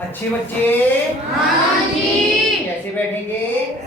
अच्छे बच्चे हाँ जी। कैसे बैठेंगे?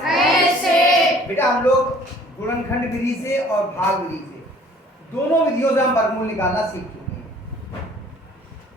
ऐसे। बेटा हम लोग गुणनखंड विधि से और भाग विधि से दोनों विधियों से हम वर्गमूल निकालना सीख चुके हैं।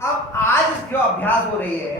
अब आज जो अभ्यास हो रही है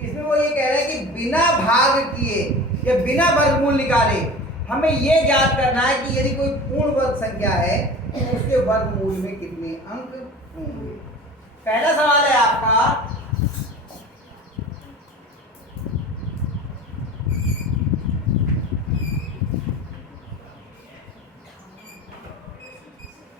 इसमें वो ये कह रहे हैं कि बिना भाग किए या बिना वर्गमूल निकाले हमें ये ज्ञात करना है कि यदि कोई पूर्ण वर्ग संख्या है तो उसके वर्गमूल में कितने अंक होंगे। पहला सवाल है आपका,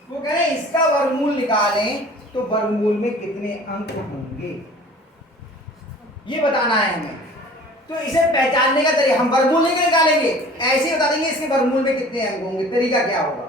वो कह रहे हैं इसका वर्गमूल निकालें तो वर्गमूल में कितने अंक होंगे ये बताना है हमें। तो इसे पहचानने का तरीका, हम वर्गमूल नहीं निकालेंगे, ऐसे ही बता देंगे इसके वर्गमूल में कितने अंक होंगे। तरीका क्या होगा,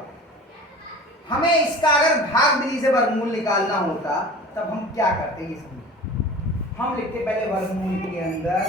हमें इसका अगर भाग विधि से वर्गमूल निकालना होता तब हम क्या करते हैं, हम लिखते पहले वर्गमूल के अंदर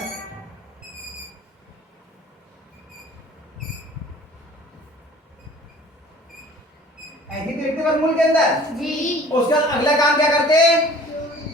ऐसे तो लिखते वर्गमूल के अंदर जी। उसके बाद अगला काम क्या करते,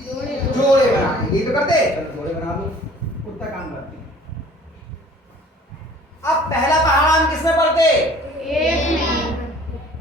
जोड़े बनाते, ये तो करते, चलो जोड़े बना दो, उतना काम करते हैं। अब पहला पहाड़ा हम किसमें पढ़ते, एक में।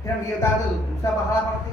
फिर हम ये उतारते तो दूसरा पहाड़ा पढ़ते,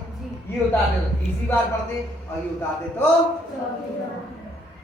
ये उतारते तो तीसरी बार पढ़ते और ये उतारते तो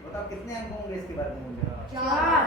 बताओ कितने अंक होंगे इसके वर्गमूल में? 4।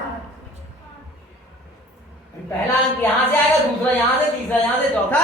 पहला अंक यहाँ से आएगा, दूसरा यहाँ से, तीसरा यहाँ से, चौथा।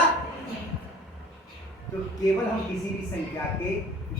तो केवल हम किसी भी संख्या के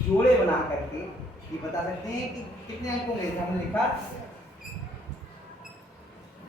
जोड़े बना करके ये बता सकते हैं कि कितने अंक होंगे। हमने लिखा,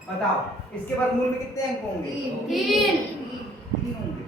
बताओ इसके वर्गमूल में कितने अंक होंगे? 3 होंगे।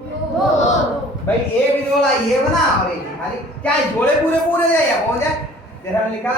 2। भाई एक भी जोड़ा ये बना और एक खाली, क्या है जोड़े पूरे पूरे जाए या हो जाए। जैसे हमने लिखा,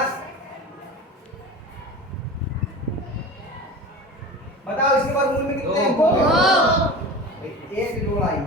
बताओ इसके वर्गमूल में कितने अंक होंगे? एक जोड़ा ये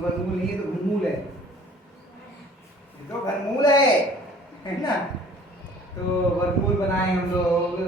वर्गमूल नहीं, ये तो घनमूल है, ये तो घनमूल है ना। तो वर्गमूल बनाए हम लोग,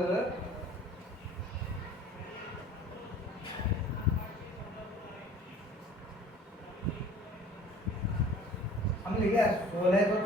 हमने लिखा 16 तो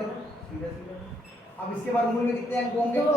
सीधा सीधा। अब इसके वर्गमूल में कितने अंक होंगे? 2।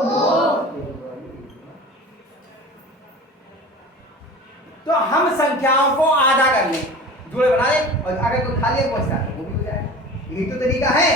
तो हम संख्याओं को आधा कर लें, जोड़े बना लें और अगर कोई खाली अंक बचता है वो भी हो जाए, यही तो तरीका है।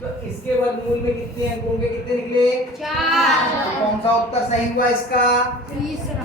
तो इसके वर्गमूल में कितने अंक होंगे, कितने निकले? 4। तो कौन सा उत्तर सही हुआ इसका? तीसरा।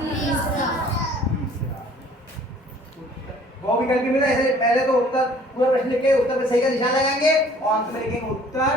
बहुविकल्पी में ऐसे पहले तो उत्तर पूरा प्रश्न लिख के उत्तर पे सही का निशान लगाएंगे और अंत में लिखेंगे उत्तर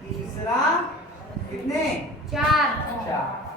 तीसरा कितने? 4।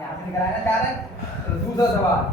यहाँ से निकल आएगा 4 अंक। तो दूसरा सवाल,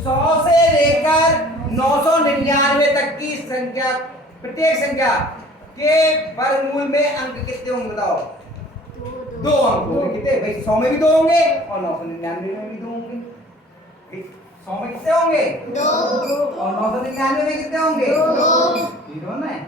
100 से लेकर 999 तक की संख्या, प्रत्येक संख्या के वर्गमूल में अंक कितने होंगे बताओ? 2 अंक होंगे। कितने भाई? 100 में भी 2 होंगे और 999 में भी 2 होंगे। 100 में कितने होंगे? 2। और 999 में कितने होंगे? 2। ये दोनों है।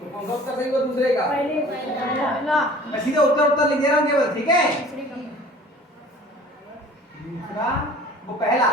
तो कौन सा उत्तर सही हुआ दूसरे का? पहला। मैं सीधा उत्तर लिख दे रहा हूँ केवल, ठीक है? दूसरा वो पहला।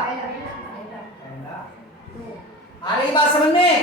आ रही बात समझ में?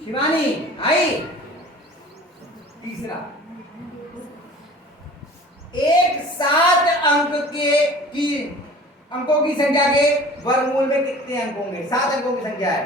शिवानी आई? तीसरा, एक 7 अंक की अंकों की संख्या के वर्गमूल में कितने अंक होंगे? 7 अंकों की संख्या है,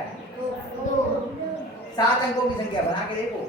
7 अंकों की संख्या बना के देखो,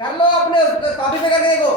कर लो अपने कॉपी पे करके देखो,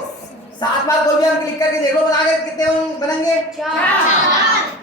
7 बार कोई भी अंक लिख करके देख लो, बना के कितने अंक बनेंगे? 4।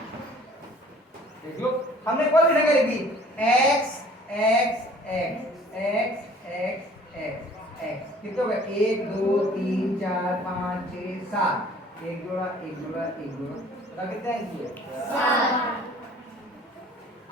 देख लो, हमने कोई भी संख्या लिखी, x x x x x x x, कितने हो गए? 1 2 3 4 5 6 7, एक जोड़ा एक जोड़ा एक जोड़ा, बताओ कितने अंक हुए? 7।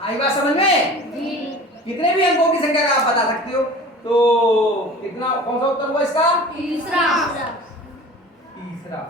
आई बात समझ में? जी। कितने भी अंकों की संख्या का आप बता सकते हो। तो कितना, कौन सा उत्तर हुआ इसका? तीसरा। तीसरा।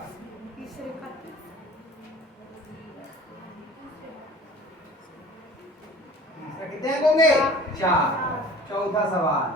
कितने अंक होंगे? 4। चौथा सवाल,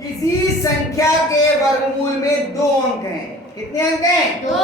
किसी संख्या के वर्गमूल में 2 अंक हैं, कितने अंक हैं? 2।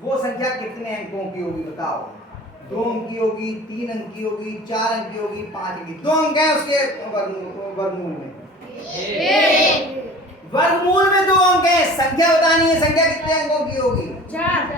वो संख्या कितने अंकों की होगी बताओ? 2 अंक की होगी, 3 अंक की होगी, 4 अंक की होगी, 5 अंक की। 2 अंक है उसके वर्गमूल में, 1। वर्गमूल में 2 अंक है संख्या बतानी है, संख्या कितने अंकों की होगी? 4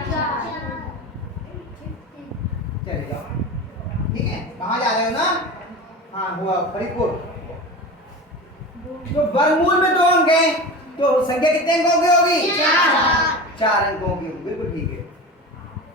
चलेगा, ठीक है। कहाँ जा रहे हो ना? हाँ हुआ फरीदपुर। तो वर्गमूल में 2 अंक हैं, तो संख्या कितने अंकों की होगी? 4 अंकों की होगी, बिल्कुल ठीक है।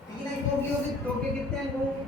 3 अंकों की होगी तो के कितने अंक होंगे?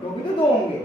तो भी तो 2 होंगे।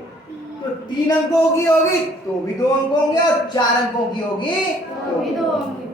तो 3 अंकों की होगी तो भी 2 अंक होंगे, और 4 अंकों की होगी तो भी 2 होंगे।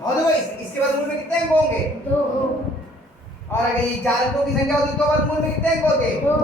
और देखो इसके वर्गमूल में कितने अंक होंगे? 2। और अगर ये 4 अंकों की संख्या होती तो वर्गमूल में कितने अंक होते? 2।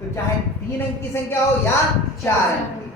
तो चाहे 3 अंक की संख्या हो या 4 अंक की,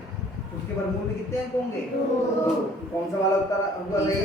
उसके वर्गमूल में कितने अंक होंगे? 2। कौन सा वाला उत्तर सही?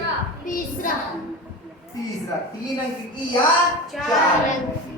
तीसरा। 3 अंक की या 4 अंक की।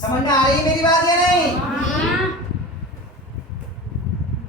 समझ में आ रही है मेरी बात या नहीं?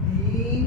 3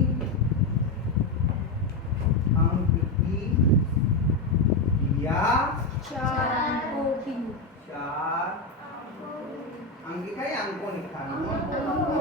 अंक की या 4 अंकों की। 4 अंक लिखा है या अंकों लिखा है? अंकों।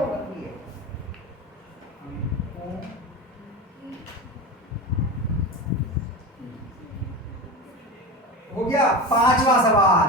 हो गया 5वां सवाल।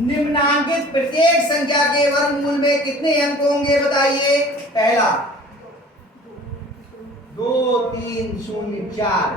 निम्नांकित प्रत्येक संख्या के वर्गमूल में कितने अंक होंगे बताइए? पहला 2 3 0 4।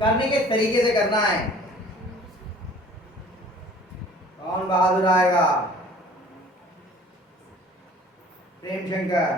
करने के तरीके से करना है। कौन बहादुर आएगा? प्रेम शंकर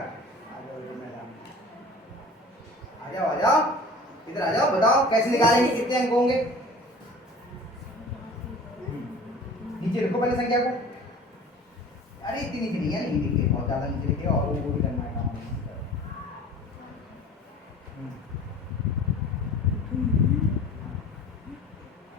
आ जाओ, आ जाओ, इधर आ जाओ, बताओ कैसे निकालेंगे, कितने अंक होंगे? नीचे लिखो पहले संख्या को। अरे इतनी नीचे नहीं है, नहीं लिखे, बहुत ज्यादा नीचे लिखे, और वो भी करना है काम।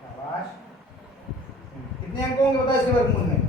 शाबाश। कितने अंक होंगे बताओ इसके वर्गमूल में?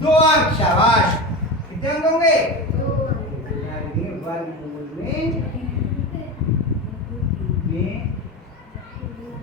2 अंक। शाबाश। कितने अंक होंगे? 2 वर्गमूल में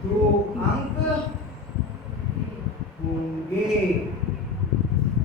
2 अंक होंगे।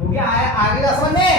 हो गया? आगे का समझ में?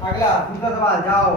अगला दूसरा सवाल, जाओ।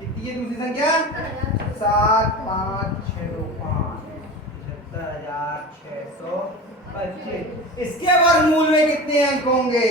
कितनी है दूसरी संख्या? 7 5 6 2 5 75625। इसके वर्गमूल में कितने अंक होंगे?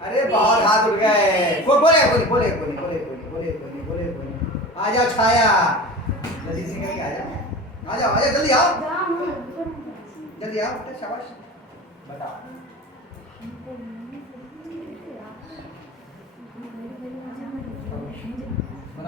अरे बहुत हाथ उठ गए। बोले बोले बोले बोले बोले बोले बोले बोले बोले। आ जाओ छाया, जल्दी से करके आ जाओ, आ जाओ, आ जाओ, जल्दी आओ, जल्दी आओ, शाबाश। बताओ।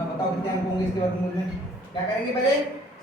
बताओ कितने अंक होंगे इसके वर्गमूल में? क्या करेंगे? पहले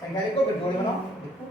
संख्या लिखो, फिर जोड़े बनाओ। देखो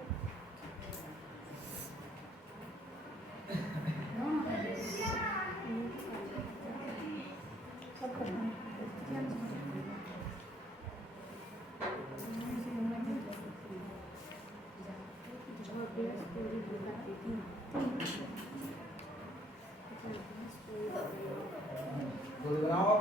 जोड़े बनाओ।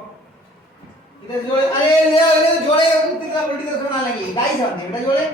इधर जोड़े, अरे ले ले जोड़े, उल्टी तरफ बना लेंगे। गाइस हमने बेटा जोड़े।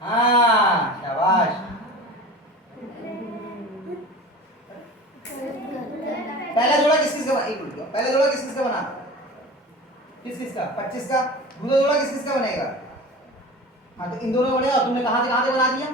हाँ शाबाश। पहला जोड़ा किस किस का बना? एक मिनट, पहला जोड़ा किस किस का बना? किस किस का? 25 का। दूसरा जोड़ा किस किस का बनेगा? हाँ तो इन दोनों बनेगा। तुमने कहाँ से बना दिया?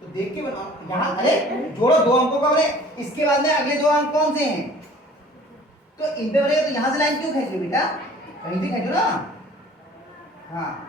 तो देख के बनाओ यहाँ। अरे जोड़ो, 2 अंकों का बने। इसके बाद में अगले 2 अंक कौन से हैं? तो इन पे बनेगा, तो यहाँ से लाइन क्यों खींच लो बेटा? कहीं से खींचो ना। हाँ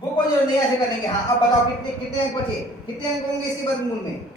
वो कोई जरूरत नहीं ऐसे करने के। हाँ अब बताओ कितने कितने अंक बचे? कितने अंक होंगे इसके वर्गमूल में?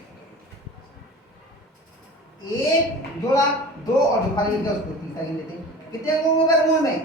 1 जोड़ा 2 और जो खाली बचा उसको तीसरा गिन लेते हैं। कितने अंक होंगे वर्गमूल में?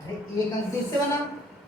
अरे 1 अंक तो इससे बना,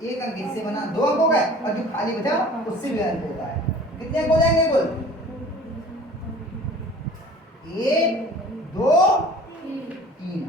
1 अंक इससे बना, 2 अंक हो गए, और जो खाली बचा उससे भी अंक होता है। कितने अंक हो जाएंगे कुल? 1 2 3।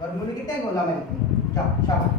वर्गमूल में कितने अंक होगा? मैं शाबाश।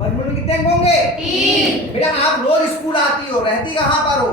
वर्गमूल में कितने अंक होंगे? 3। बेटा आप रोज स्कूल आती हो, रहती कहाँ पर हो?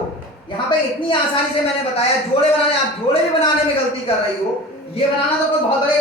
यहाँ पे इतनी आसानी से मैंने बताया जोड़े बनाने। आप जोड़े भी बनाने में गलती कर रही हो। ये बनाना तो कोई बहुत बड़े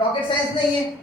रॉकेट साइंस नहीं है।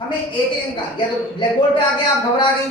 हमें एक अंक का, या तो ब्लैक बोर्ड पे आके आप घबरा गई।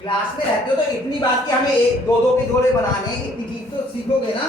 क्लास में रहते हो तो इतनी बात की हमें 1 2 2 के जोड़े बनाने, इतनी चीज तो सीखोगे ना।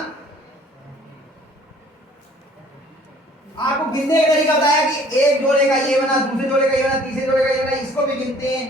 आपको गिनने का तरीका बताया कि एक जोड़े का ये बना, दूसरे जोड़े का ये बना, तीसरे जोड़े का ये बना, इसको भी गिनते हैं।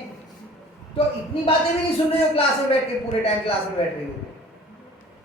तो इतनी बातें भी नहीं सुन रहे हो क्लास में बैठ के, पूरे टाइम क्लास में बैठ रहे हो।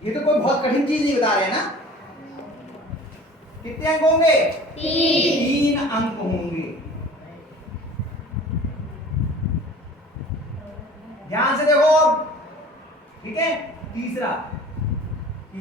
ये तो कोई बहुत कठिन चीज नहीं बता रहे हैं ना। कितने अंक होंगे? 3 अंक होंगे। ध्यान से देखो अब, ठीक है। तीसरा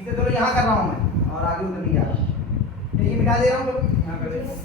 तो यहां कर रहा हूं मैं और आगे उधर नहीं जा रहा, तो ये मिटा दे रहा हूं, यहां कर दे रहा हूं।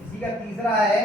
इसी का तीसरा है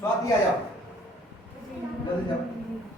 स्वाति, आ जाओ जल्दी जाओ।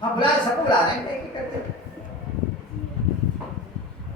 हाँ बुला, सबको बुला रहे हैं, एक एक करके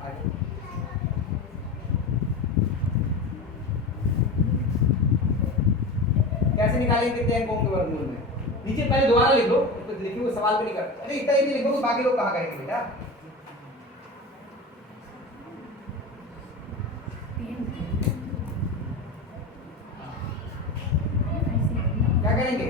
आगे। कैसे निकालेंगे कितने अंक होंगे वर्गमूल में? नीचे पहले दोबारा लिख लो, तो देखिए वो सवाल भी नहीं करते। अरे इतना ही लिखो, बाकी लोग कहाँ करेंगे बेटा? क्या करेंगे?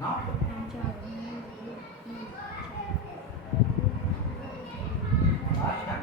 हाँ अच्छा,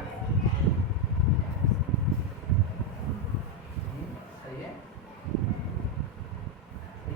सही है।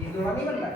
ये दो नहीं बन रहा है,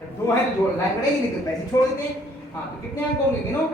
जब दो है तो जोड़ लाइन बनेगी, नहीं तो पैसे छोड़ देते हैं। हाँ तो कितने अंक होंगे गिनो?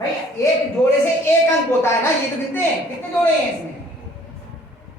भाई एक जोड़े से एक अंक होता है ना, ये तो गिनते हैं। कितने जोड़े हैं इसमें?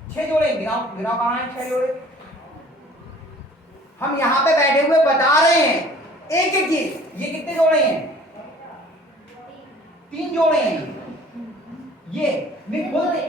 6 जोड़े हैं। गिनाओ गिनाओ, कहाँ हैं 6 जोड़े? हम यहाँ पे बैठे हुए बता रहे हैं एक एक चीज। ये कितने जोड़े हैं? 3 जोड़े हैं। ये नहीं बोलते,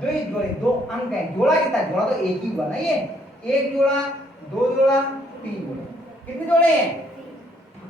2 जोड़े, 2 अंक है। जोड़ा कितना? जोड़ा तो एक ही हुआ ना, ये एक जोड़ा, 2 जोड़ा, 3 जोड़ा। कितने जोड़े हैं?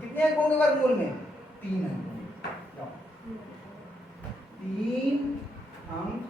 कितने अंक होंगे वर्गमूल में? 3 अंक। 3 अंक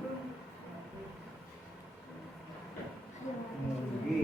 होंगे।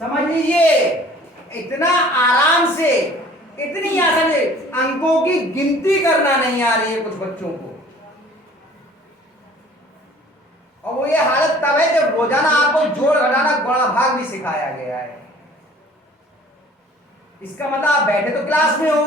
समझ लीजिए, इतना आराम से, इतनी आसानी से अंकों की गिनती करना नहीं आ रही है कुछ बच्चों को। और वो ये हालत तब है जब रोजाना आपको जोड़ घटाना गुणा भाग भी सिखाया गया है। इसका मतलब आप बैठे तो क्लास में हो,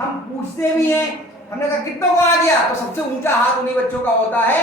हम पूछते भी हैं। हमने कहा कितनों को आ गया, तो सबसे ऊंचा हाथ उन्हीं बच्चों का होता है।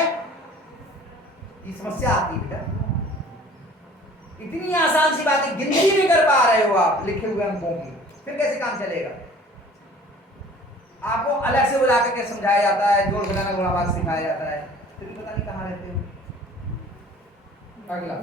ये समस्या आती है बेटा। इतनी आसान सी बातें गिनती भी कर पा रहे हो आप लिखे हुए अंकों की, फिर कैसे काम चलेगा? आपको अलग से बुला करके समझाया जाता है, जोड़ घटाना गुणा भाग सिखाया जाता है, फिर पता नहीं कहाँ रहते हो। अगला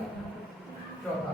चौथा,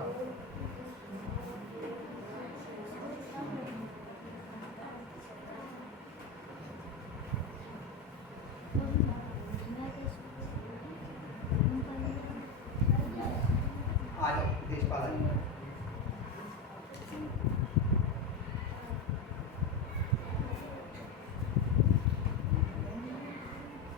आ जाओ देशपाल।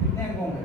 कितने अंक होंगे?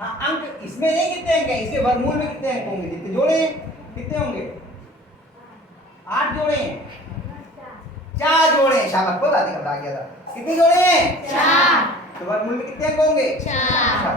हाँ अंक इसमें नहीं, कितने अंक हैं इसके वर्गमूल में? कितने अंक होंगे? जितने जोड़े हैं कितने होंगे? 8 जोड़े हैं। 4 जोड़े हैं। शाबाश, को दादी घबरा गया था। कितने जोड़े हैं? 4। तो वर्गमूल में कितने अंक होंगे? 4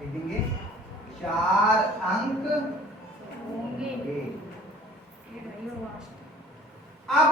लिख देंगे 4 अंक होंगे। अब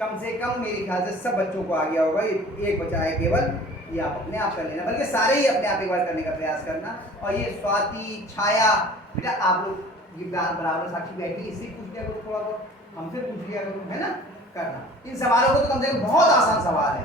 कम से कम मेरे ख्याल से सब बच्चों को आ गया होगा। एक बचा है केवल, ये आप अपने आप कर लेना, बल्कि सारे ही अपने आप एक बार करने का प्रयास करना। और ये स्वाति, छाया, बेटा आप लोग ये बराबर साक्षी बैठी, इससे पूछ लिया करो, थोड़ा बहुत हमसे पूछ लिया करो, है ना? करना इन सवालों को तो कम से कम, बहुत आसान सवाल है।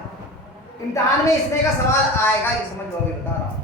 इम्तिहान में इसमें का सवाल आएगा, ये समझ लो, अभी बता रहा हूँ।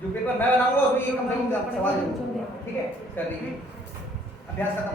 जो पेपर मैं बनाऊंगा उसमें ये कम से कम सवाल जरूर होगा। ठीक है, कर लीजिए, अभ्यास खत्म।